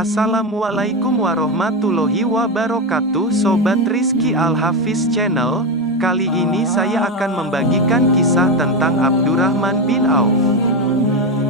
Assalamualaikum warahmatullahi wabarakatuh, Sobat Rizky Al-Hafiz Channel. Kali ini saya akan membagikan kisah tentang Abdurrahman bin Auf.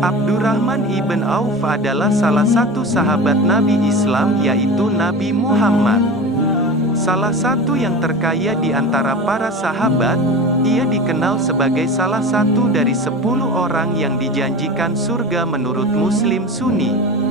Abdurrahman ibn Auf adalah salah satu sahabat Nabi Islam, yaitu Nabi Muhammad. Salah satu yang terkaya di antara para sahabat, ia dikenal sebagai salah satu dari 10 orang yang dijanjikan surga menurut Muslim Sunni.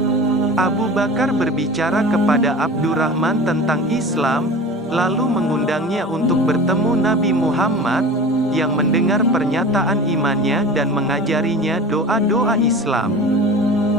Abu Bakar berbicara kepada Abdurrahman tentang Islam, lalu mengundangnya untuk bertemu Nabi Muhammad, yang mendengar pernyataan imannya dan mengajarinya doa-doa Islam.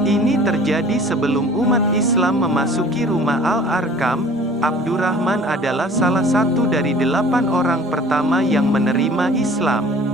Ini terjadi sebelum umat Islam memasuki rumah Al-Arkam. Abdurrahman adalah salah satu dari 8 orang pertama yang menerima Islam.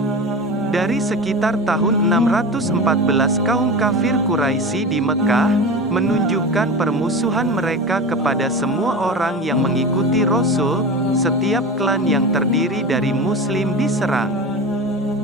Dari sekitar tahun 614 kaum kafir Quraisy di Mekah, menunjukkan permusuhan mereka kepada semua orang yang mengikuti Rasul. Setiap klan yang terdiri dari Muslim diserang.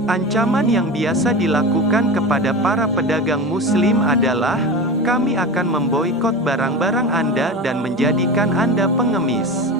Ancaman yang biasa dilakukan kepada para pedagang Muslim adalah, kami akan memboikot barang-barang Anda dan menjadikan Anda pengemis.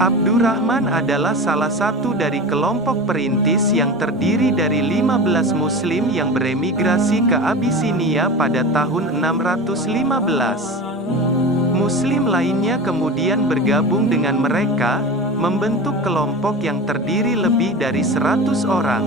Abdurrahman adalah salah satu dari kelompok perintis yang terdiri dari 15 Muslim yang beremigrasi ke Abisinia pada tahun 615. Muslim lainnya kemudian bergabung dengan mereka, membentuk kelompok yang terdiri lebih dari 100 orang.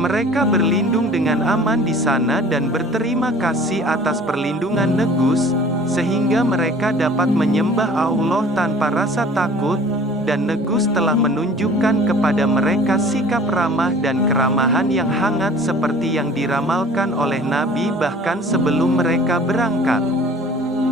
Mereka berlindung dengan aman di sana dan berterima kasih atas perlindungan Negus, sehingga mereka dapat menyembah Allah tanpa rasa takut, dan Negus telah menunjukkan kepada mereka sikap ramah dan keramahan yang hangat seperti yang diramalkan oleh Nabi bahkan sebelum mereka berangkat.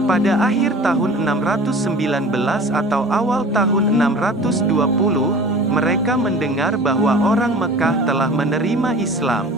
Pada akhir tahun 619 atau awal tahun 620, mereka mendengar bahwa orang Mekah telah menerima Islam.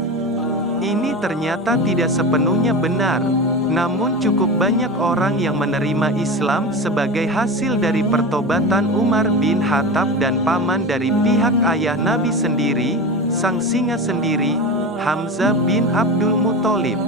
Ini ternyata tidak sepenuhnya benar, namun cukup banyak orang yang menerima Islam sebagai hasil dari pertobatan Umar bin Khattab dan paman dari pihak ayah Nabi sendiri, sang singa sendiri, Hamzah bin Abdul Muthalib.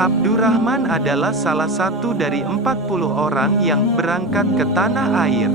Abdurrahman adalah salah satu dari 40 orang yang berangkat ke tanah air.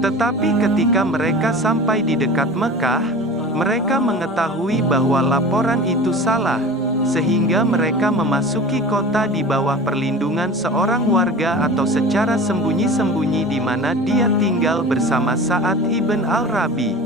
Tetapi ketika mereka sampai di dekat Mekah, mereka mengetahui bahwa laporan itu salah, sehingga mereka memasuki kota di bawah perlindungan seorang warga atau secara sembunyi-sembunyi di mana dia tinggal bersama Sa'ad ibn al-Rabi.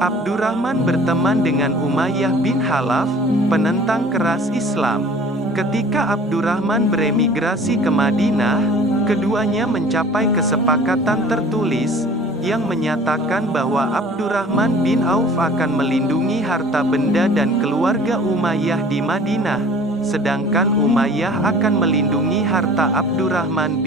Abdurrahman berteman dengan Umayyah bin Khalaf, penentang keras Islam. Ketika Abdurrahman beremigrasi ke Madinah, keduanya mencapai kesepakatan tertulis, yang menyatakan bahwa Abdurrahman bin Auf akan melindungi harta benda dan keluarga Umayyah di Madinah, sedangkan Umayyah akan melindungi harta Abdurrahman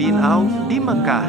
bin Auf di Mekah.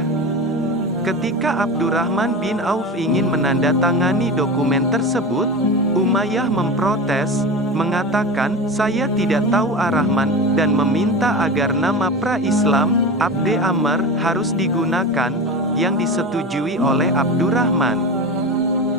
Ketika Abdurrahman bin Auf ingin menandatangani dokumen tersebut, Umayyah memprotes, mengatakan, "Saya tidak tahu Ar-Rahman," dan meminta agar nama pra-Islam, Abde Amr, harus digunakan, yang disetujui oleh Abdurrahman.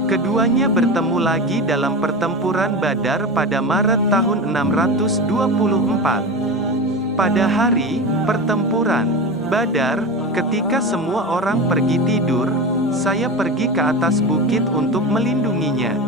Keduanya bertemu lagi dalam pertempuran Badar pada Maret tahun 624. Pada hari pertempuran Badar, ketika semua orang pergi tidur, saya pergi ke atas bukit untuk melindunginya.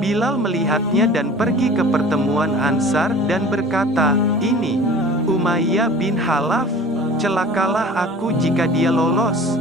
Bilal melihatnya dan pergi ke pertemuan Ansar dan berkata, "Ini Umayyah bin Khalaf, celakalah aku jika dia lolos."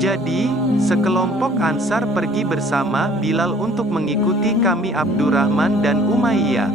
Jadi, sekelompok Ansar pergi bersama Bilal untuk mengikuti kami Abdurrahman dan Umayyah.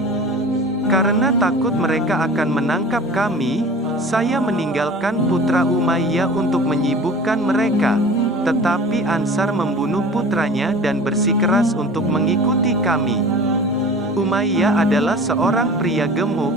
Karena takut mereka akan menangkap kami, saya meninggalkan putra Umayyah untuk menyibukkan mereka. Tetapi Ansar membunuh putranya dan bersikeras untuk mengikuti kami. Umayyah adalah seorang pria gemuk,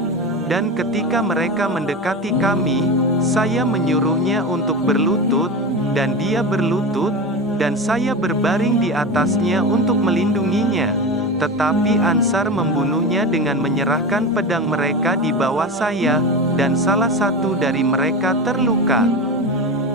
dan ketika mereka mendekati kami, saya menyuruhnya untuk berlutut, dan dia berlutut, dan saya berbaring di atasnya untuk melindunginya. Tetapi Ansar membunuhnya dengan menyerahkan pedang mereka di bawah saya, dan salah satu dari mereka terluka.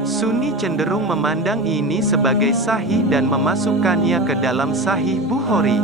Sunni cenderung memandang ini sebagai sahih dan memasukkannya ke dalam Sahih Bukhari.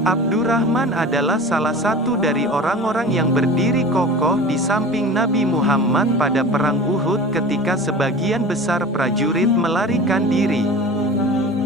Abdurrahman adalah salah satu dari orang-orang yang berdiri kokoh di samping Nabi Muhammad pada Perang Uhud ketika sebagian besar prajurit melarikan diri.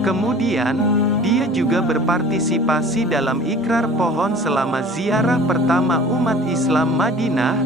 Kemudian, dia juga berpartisipasi dalam ikrar pohon selama ziarah pertama umat Islam Madinah.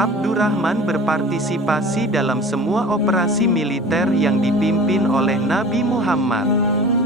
Abdurrahman berpartisipasi dalam semua operasi militer yang dipimpin oleh Nabi Muhammad.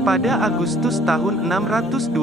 Pada Agustus tahun 626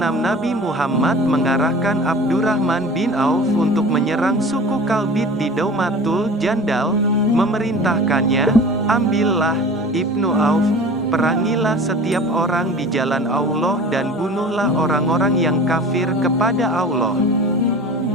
Nabi Muhammad mengarahkan Abdurrahman bin Auf untuk menyerang suku Kalbit di Daumatul Jandal, memerintahkannya, "Ambillah, Ibnu Auf, perangilah setiap orang di jalan Allah dan bunuhlah orang-orang yang kafir kepada Allah.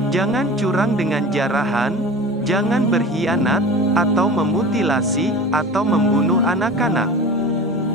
Jangan curang dengan jarahan, jangan berkhianat, atau memutilasi, atau membunuh anak-anak.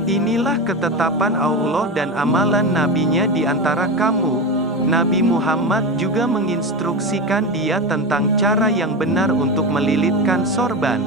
Inilah ketetapan Allah dan amalan nabinya di antara kamu." Nabi Muhammad juga menginstruksikan dia tentang cara yang benar untuk melilitkan sorban.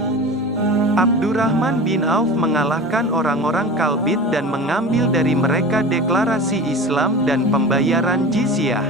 Abdurrahman bin Auf mengalahkan orang-orang Kalbit dan mengambil dari mereka deklarasi Islam dan pembayaran jizyah.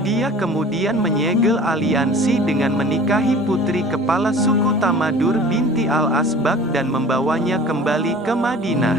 Dia kemudian menyegel aliansi dengan menikahi putri kepala suku Tamadur binti Al-Asbaq dan membawanya kembali ke Madinah.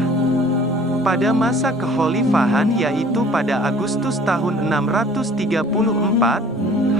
Pada masa kekhalifahan yaitu pada Agustus tahun 634,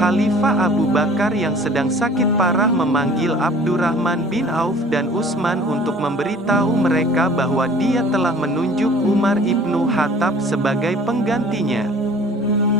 Khalifah Abu Bakar yang sedang sakit parah memanggil Abdurrahman bin Auf dan Utsman untuk memberitahu mereka bahwa dia telah menunjuk Umar ibnu Khattab sebagai penggantinya.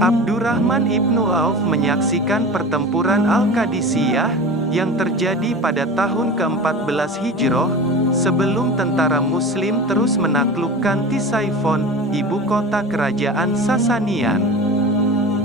Abdurrahman ibnu Auf menyaksikan pertempuran Al-Qadisiyah, yang terjadi pada tahun ke-14 Hijrah, sebelum tentara Muslim terus menaklukkan Ctesiphon, ibu kota kerajaan Sasanian.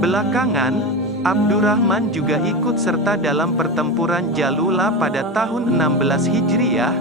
Belakangan, Abdurrahman juga ikut serta dalam pertempuran Jalula pada tahun 16 Hijriah,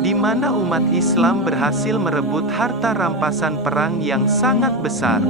di mana umat Islam berhasil merebut harta rampasan perang yang sangat besar.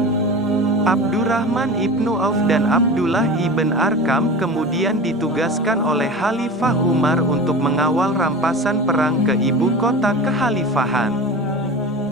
Abdurrahman ibnu Auf dan Abdullah ibn Arkam kemudian ditugaskan oleh Khalifah Umar untuk mengawal rampasan perang ke ibu kota kekhalifahan.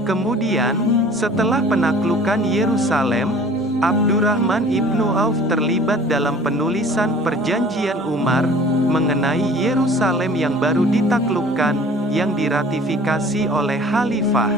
Kemudian, setelah penaklukan Yerusalem, Abdurrahman ibnu Auf terlibat dalam penulisan perjanjian Umar mengenai Yerusalem yang baru ditaklukkan, yang diratifikasi oleh Khalifah.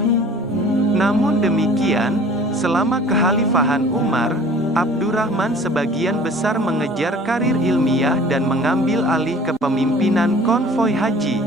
Namun demikian, selama kekhalifahan Umar, Abdurrahman sebagian besar mengejar karir ilmiah dan mengambil alih kepemimpinan konvoi haji.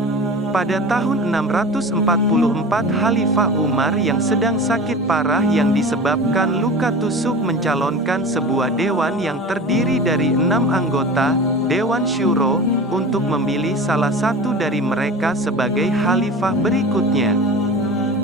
Pada tahun 644 Khalifah Umar yang sedang sakit parah yang disebabkan luka tusuk mencalonkan sebuah dewan yang terdiri dari 6 anggota, Dewan Syuro, untuk memilih salah satu dari mereka sebagai khalifah berikutnya.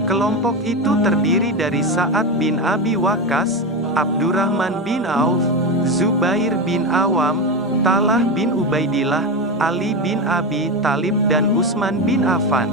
Kelompok itu terdiri dari Sa'ad bin Abi Waqqas, Abdurrahman bin Auf, Zubair bin Awam, Talha bin Ubaidillah, Ali bin Abi Thalib dan Utsman bin Affan.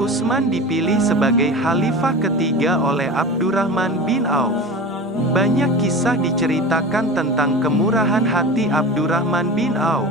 Utsman dipilih sebagai khalifah ketiga oleh Abdurrahman bin Auf. Banyak kisah diceritakan tentang kemurahan hati Abdurrahman bin Auf.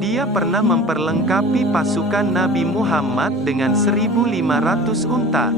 Dia pernah memperlengkapi pasukan Nabi Muhammad dengan 1.500 unta.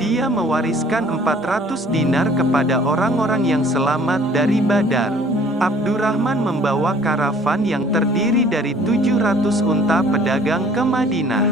Dia mewariskan 400 dinar kepada orang-orang yang selamat dari Badar. Abdurrahman membawa karavan yang terdiri dari 700 unta pedagang ke Madinah.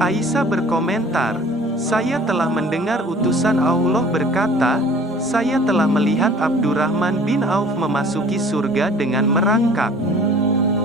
Aisyah berkomentar, "Saya telah mendengar utusan Allah berkata, saya telah melihat Abdurrahman bin Auf memasuki surga dengan merangkak."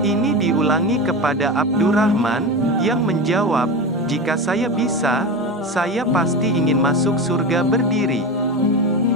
Ini diulangi kepada Abdurrahman, yang menjawab, "Jika saya bisa, saya pasti ingin masuk surga berdiri.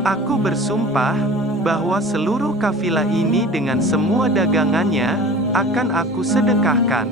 Aku bersumpah, bahwa seluruh kafilah ini dengan semua dagangannya, akan aku sedekahkan."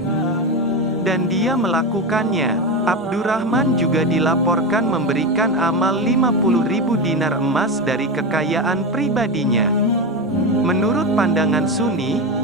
Dan dia melakukannya. Abdurrahman juga dilaporkan memberikan amal 50.000 dinar emas dari kekayaan pribadinya. Menurut pandangan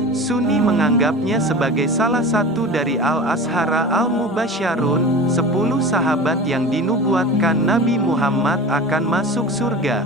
Sunni menganggapnya sebagai salah satu dari Al-Ashara Al-Mubasyarun, 10 sahabat yang dinubuatkan Nabi Muhammad akan masuk surga.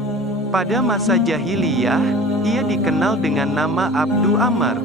Pada masa jahiliyah, ia dikenal dengan nama Abdu Amr.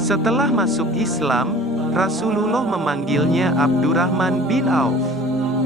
Setelah masuk Islam, Rasulullah memanggilnya Abdurrahman bin Auf.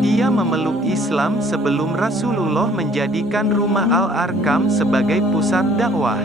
Ia memeluk Islam sebelum Rasulullah menjadikan rumah Al-Arqam sebagai pusat dakwah.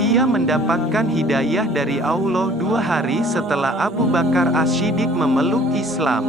Ia mendapatkan hidayah dari Allah 2 hari setelah Abu Bakar As-Siddiq memeluk Islam.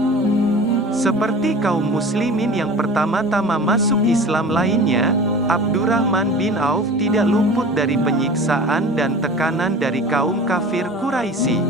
Seperti kaum muslimin yang pertama-tama masuk Islam lainnya, Abdurrahman bin Auf tidak luput dari penyiksaan dan tekanan dari kaum kafir Quraisy.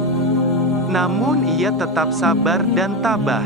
Namun ia tetap sabar dan tabah.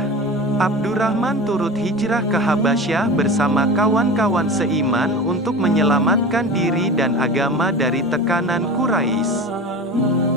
Abdurrahman turut hijrah ke Habasyah bersama kawan-kawan seiman untuk menyelamatkan diri dan agama dari tekanan Quraisy.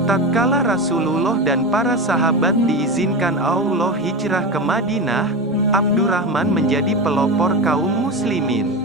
Tatkala Rasulullah dan para sahabat diizinkan Allah hijrah ke Madinah, Abdurrahman menjadi pelopor kaum muslimin.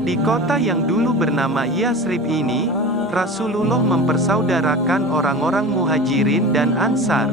Di kota yang dulu bernama Yasrib ini, Rasulullah mempersaudarakan orang-orang Muhajirin dan Ansar.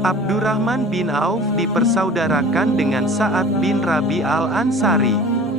Abdurrahman bin Auf dipersaudarakan dengan Sa'ad bin Rabi al-Ansari.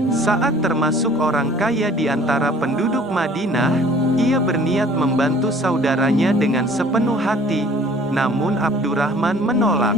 Sa'ad termasuk orang kaya di antara penduduk Madinah. Ia berniat membantu saudaranya dengan sepenuh hati, namun Abdurrahman menolak.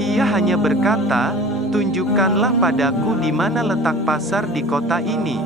Ia hanya berkata, "Tunjukkanlah padaku di mana letak pasar di kota ini."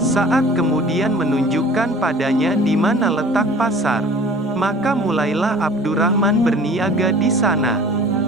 Saat kemudian menunjukkan padanya di mana letak pasar, maka mulailah Abdurrahman berniaga di sana.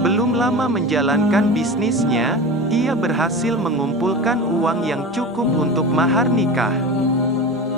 Belum lama menjalankan bisnisnya, ia berhasil mengumpulkan uang yang cukup untuk mahar nikah.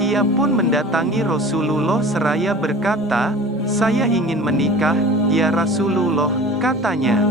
Ia pun mendatangi Rasulullah seraya berkata, "Saya ingin menikah, ya Rasulullah," katanya.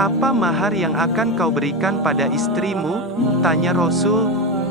"Apa mahar yang akan kau berikan pada istrimu?" tanya Rasul.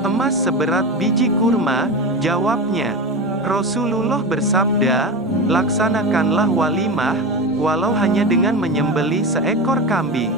"Emas seberat biji kurma," jawabnya. Rasulullah bersabda, "Laksanakanlah walimah, walau hanya dengan menyembelih seekor kambing.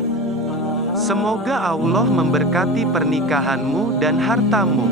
Semoga Allah memberkati pernikahanmu dan hartamu."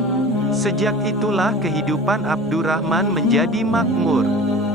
Sejak itulah kehidupan Abdurrahman menjadi makmur.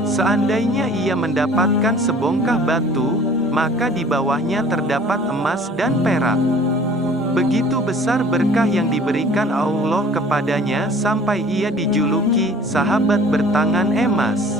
Seandainya ia mendapatkan sebongkah batu, maka di bawahnya terdapat emas dan perak. Begitu besar berkah yang diberikan Allah kepadanya sampai ia dijuluki sahabat bertangan emas.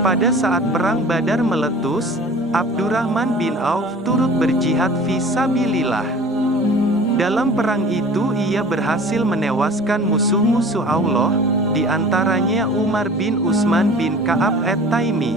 Pada saat perang Badar meletus, Abdurrahman bin Auf turut berjihad fi sabilillah. Dalam perang itu ia berhasil menewaskan musuh-musuh Allah, di antaranya Umar bin Utsman bin Ka'ab at-Taimi.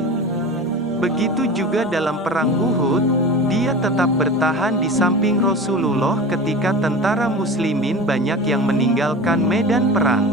Begitu juga dalam perang Uhud, dia tetap bertahan di samping Rasulullah ketika tentara muslimin banyak yang meninggalkan medan perang.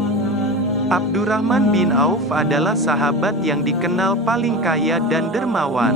Abdurrahman bin Auf adalah sahabat yang dikenal paling kaya dan dermawan.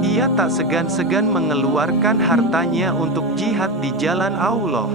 Ia tak segan-segan mengeluarkan hartanya untuk jihad di jalan Allah.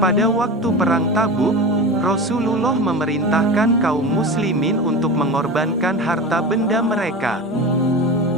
Pada waktu perang Tabuk, Rasulullah memerintahkan kaum muslimin untuk mengorbankan harta benda mereka.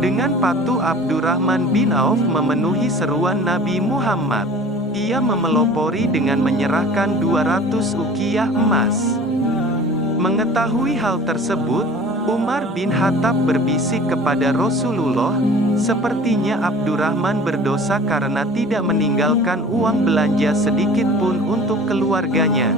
Dengan patuh Abdurrahman bin Auf memenuhi seruan Nabi Muhammad. Ia memelopori dengan menyerahkan 200 uqiyah emas. Mengetahui hal tersebut, Umar bin Khattab berbisik kepada Rasulullah, "Sepertinya Abdurrahman berdosa karena tidak meninggalkan uang belanja sedikit pun untuk keluarganya."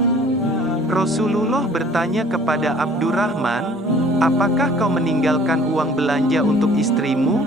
Rasulullah bertanya kepada Abdurrahman, "Apakah kau meninggalkan uang belanja untuk istrimu?"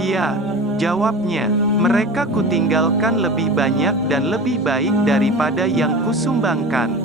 "Iya," jawabnya, "mereka kutinggalkan lebih banyak dan lebih baik daripada yang kusumbangkan."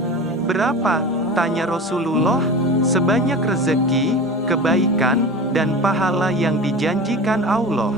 "Berapa?" tanya Rasulullah. "Sebanyak rezeki, kebaikan, dan pahala yang dijanjikan Allah."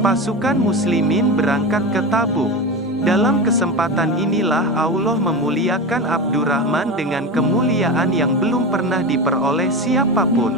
Pasukan muslimin berangkat ke Tabuk. Dalam kesempatan inilah Allah memuliakan Abdurrahman dengan kemuliaan yang belum pernah diperoleh siapapun.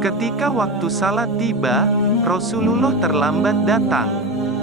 Ketika waktu salat tiba, Rasulullah terlambat datang.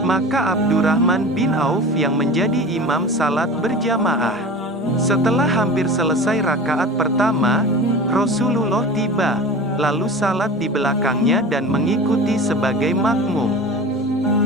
Maka Abdurrahman bin Auf yang menjadi imam salat berjamaah. Setelah hampir selesai rakaat pertama, Rasulullah tiba, lalu salat di belakangnya dan mengikuti sebagai makmum.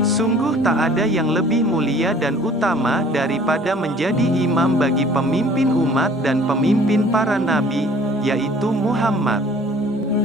Sungguh tak ada yang lebih mulia dan utama daripada menjadi imam bagi pemimpin umat dan pemimpin para nabi, yaitu Muhammad.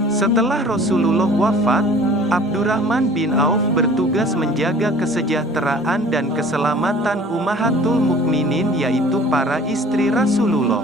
Setelah Rasulullah wafat, Abdurrahman bin Auf bertugas menjaga kesejahteraan dan keselamatan Ummahatul Mukminin, yaitu para istri Rasulullah.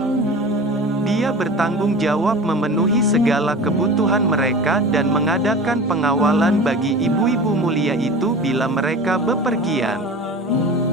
Dia bertanggung jawab memenuhi segala kebutuhan mereka dan mengadakan pengawalan bagi ibu-ibu mulia itu bila mereka bepergian.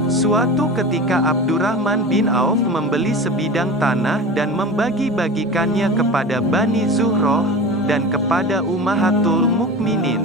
Suatu ketika Abdurrahman bin Auf membeli sebidang tanah dan membagi-bagikannya kepada Bani Zuhroh, dan kepada Ummahatul Mukminin.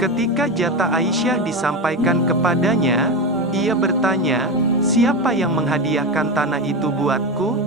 Ketika jatah Aisyah disampaikan kepadanya, ia bertanya, "Siapa yang menghadiahkan tanah itu buatku?"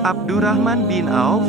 "Abdurrahman bin Auf,"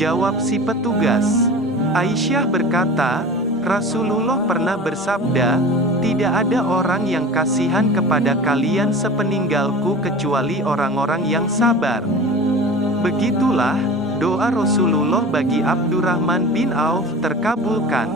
jawab si petugas. Aisyah berkata, "Rasulullah pernah bersabda, tidak ada orang yang kasihan kepada kalian sepeninggalku kecuali orang-orang yang sabar." Begitulah, doa Rasulullah bagi Abdurrahman bin Auf terkabulkan.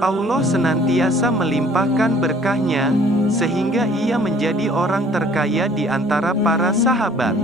Allah senantiasa melimpahkan berkahnya, sehingga ia menjadi orang terkaya di antara para sahabat.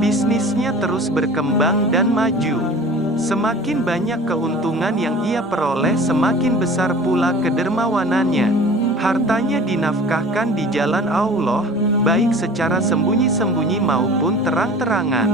Bisnisnya terus berkembang dan maju. Semakin banyak keuntungan yang ia peroleh, semakin besar pula kedermawanannya. Hartanya dinafkahkan di jalan Allah, baik secara sembunyi-sembunyi maupun terang-terangan.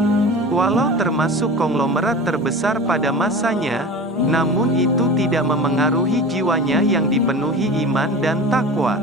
Walau termasuk konglomerat terbesar pada masanya, namun itu tidak memengaruhi jiwanya yang dipenuhi iman dan takwa.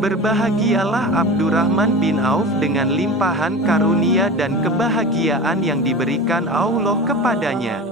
Berbahagialah Abdurrahman bin Auf dengan limpahan karunia dan kebahagiaan yang diberikan Allah kepadanya.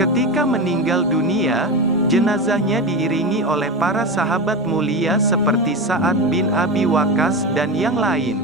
Ketika meninggal dunia, jenazahnya diiringi oleh para sahabat mulia seperti Sa'ad bin Abi Waqqas dan yang lain.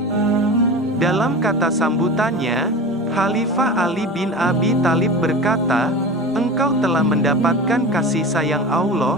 Dalam kata sambutannya, Khalifah Ali bin Abi Thalib berkata, "Engkau telah mendapatkan kasih sayang Allah,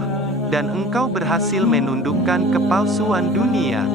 dan engkau berhasil menundukkan kepalsuan dunia.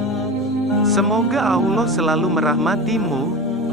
Semoga Allah selalu merahmatimu."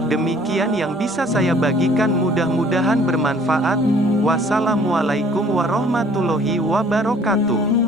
Demikian yang bisa saya bagikan, mudah-mudahan bermanfaat. Wassalamualaikum warahmatullahi wabarakatuh.